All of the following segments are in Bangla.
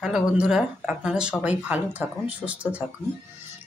হ্যালো বন্ধুরা, আপনারা সবাই ভালো থাকুন, সুস্থ থাকুন।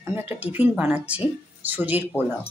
আমি একটা টিফিন বানাচ্ছি, সুজির পোলাও।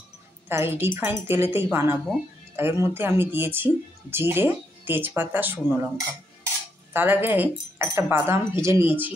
তাই রিফাইন তেলেতেই বানাবো। তাই এর মধ্যে আমি দিয়েছি জিরে, তেজপাতা, শুকনো লঙ্কা। তার আগে একটা বাদাম ভেজে নিয়েছি।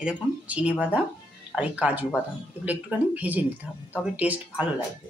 এই দেখুন, চিনে বাদাম আর এই কাজু বাদাম, এগুলো একটুখানি ভেজে নিতে হবে, তবে টেস্ট ভালো লাগবে।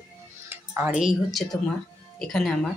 আর এই হচ্ছে তোমার, এখানে আমার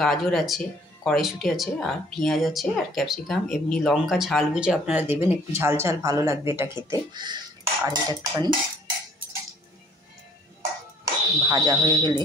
গাজর আছে, কড়াইশুঁটি আছে, আর পেঁয়াজ আছে, আর ক্যাপসিকাম। এমনি লঙ্কা ঝাল বুঝে আপনারা দেবেন, একটু ঝাল ঝাল ভালো লাগবে এটা খেতে। আর এটা একটুখানি ভাজা হয়ে গেলে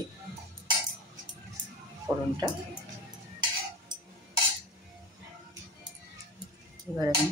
ফোড়নটা, এবার আমি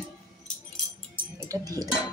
এটা দিয়ে দেবো।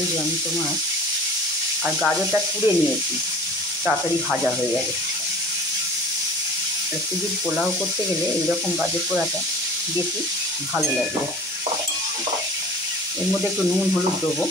এই যে আমি তোমার, আর গাজরটা কুড়ে নিয়েছি, তাড়াতাড়ি ভাজা হয়ে যাবে। সুজির পোলাও করতে গেলে এইরকম গাজর পোড়াটা বেশি ভালো লাগবে। এর মধ্যে একটু নুন হলুদ দেবো।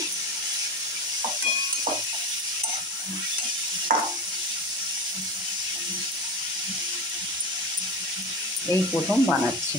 এই প্রথম বানাচ্ছি।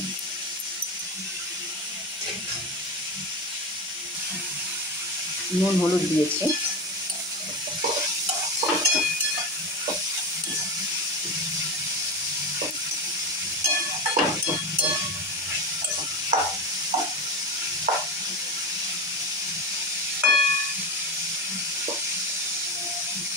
নুন হলুদ দিয়েছি।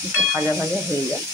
একটু ভাজা ভাজা হয়ে যায়।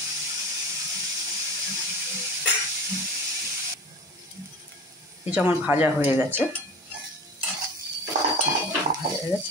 এটা আমার ভাজা হয়ে গেছে,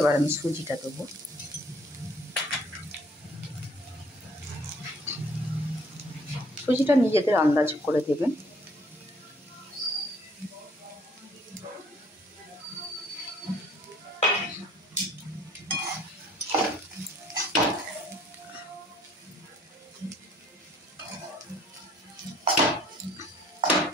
এবার আমি সুজিটা দেবো। সুজিটা নিজেদের আন্দাজ করে দেবেন।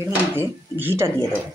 এর মধ্যে ঘিটা দিয়ে দেবো।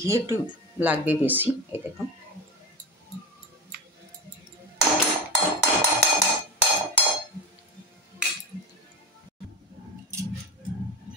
ঘি একটু লাগবে বেশি, এই দেখুন।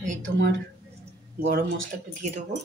এই তোমার গরম মশলা একটু দিয়ে দেবো।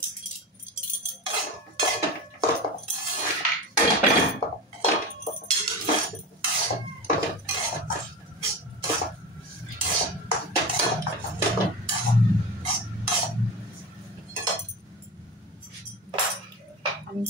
আমি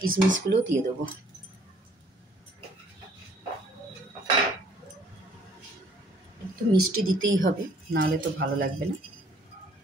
কিশমিশগুলো দিয়ে দেবো। একটু মিষ্টি দিতেই হবে, নাহলে তো ভালো লাগবে না।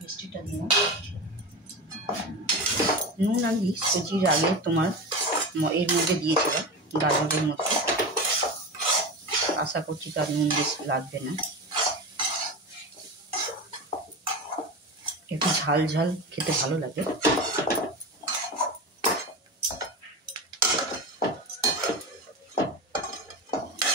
মিষ্টিটা দিলাম। নুন আমি সুজির আগে তোমার এর মধ্যে দিয়েছিলাম, গাজরের মধ্যে। আশা করছি তার নুন বেশি লাগবে না। একটু ঝাল ঝাল খেতে ভালো লাগে।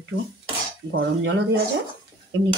একটু গরম জলও দেওয়া যায়, এমনি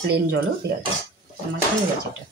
প্লেন জলও দেওয়া যায়। আমার হয়ে গেছে এটা।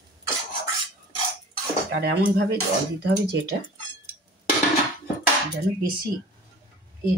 আর এমনভাবে জল দিতে হবে যেটা যেন বেশি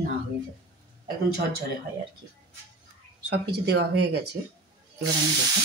না হয়ে যায়, একদম ঝরঝরে হয় আর কি। সব কিছু দেওয়া হয়ে গেছে, এবার আমি দেখুন।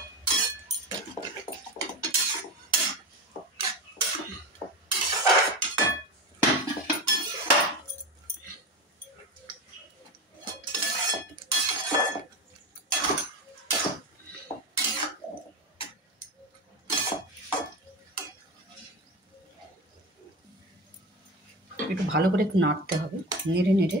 একটু ভালো করে একটু নাড়তে হবে, নেড়ে নেড়ে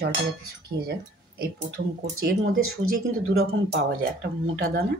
জলটা যাতে শুকিয়ে যায়। এই প্রথম করছি। এর মধ্যে সুজি কিন্তু দুরকম পাওয়া যায়, একটা মোটা দানা,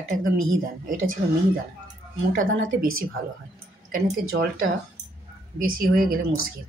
একটা একদম মিহি দানা। এটা ছিল মিহি দানা। মোটা দানাতে বেশি ভালো হয়, কেন এতে জলটা বেশি হয়ে গেলে মুশকিল।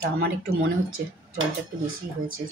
তা আমার একটু মনে হচ্ছে জলটা একটু বেশি হয়েছে।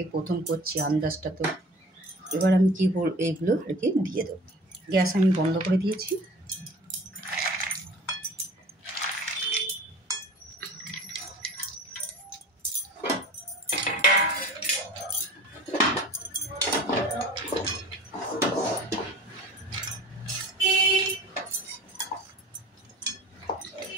এই প্রথম করছি, আন্দাজটা তো। এবার আমি কী এইগুলো আর কি দিয়ে দেবো। গ্যাস আমি বন্ধ করে দিয়েছি।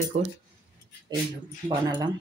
দেখুন এই বানালাম,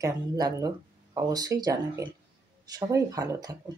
কেমন লাগলো অবশ্যই জানাবেন। সবাই ভালো থাকুন।